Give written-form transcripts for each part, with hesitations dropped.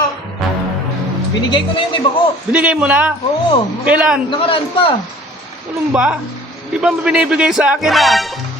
to? Binigay ko na yung kay Bako. Binigay mo na? Oo. Kailan? Nakaraan pa. Anong ba? Di ba binibigay sa akin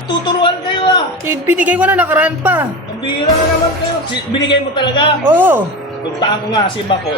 Tuturuan kayo Binigay ko na nakaraan pa. Ang bihira na naman kayo. Binigay mo talaga? Oo. Puntaan ko nga si Bako.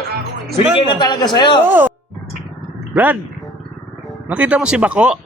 Binigay na talaga sa'yo? Oo. Brad, nakita mo si Bako?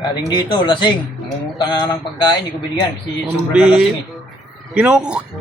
Galing dito, lasing. Nangungutang nga ng pagkain, hindi ko binigyan kasi sobrang Hindi. lasing eh.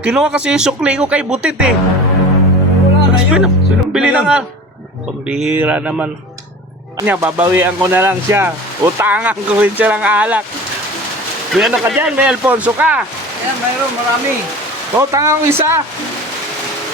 Kinuha kasi yung sukli ko kay Butit eh. Wala na yun. Sinumbili na nga. Pambihira naman. Kanya, babawian ko na lang siya. Utangan ko rin siya ng alak. May ano ka dyan? May Alfonso ka. Ayan, mayroon, marami. Utangan ko isa.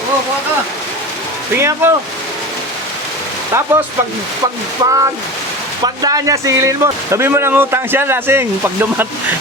Oo, kuha ka. Tingnan ko. Tapos, pagdaan niya, silin mo. Sabi mo nang utang siya, lasing. Pag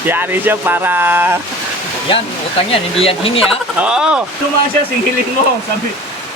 yari siya para... Yan, utang yan, hindi yan hingi ha. Oo. Tumaan siya, singilin mo.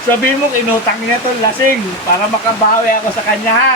Sabi mo, inutang niya to lasing. Para makabawi ako sa kanya ha.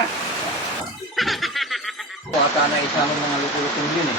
Kuwata na isa ng mga lukulutin din eh.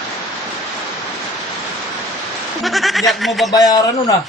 Hindi ako mababayaran nun ah.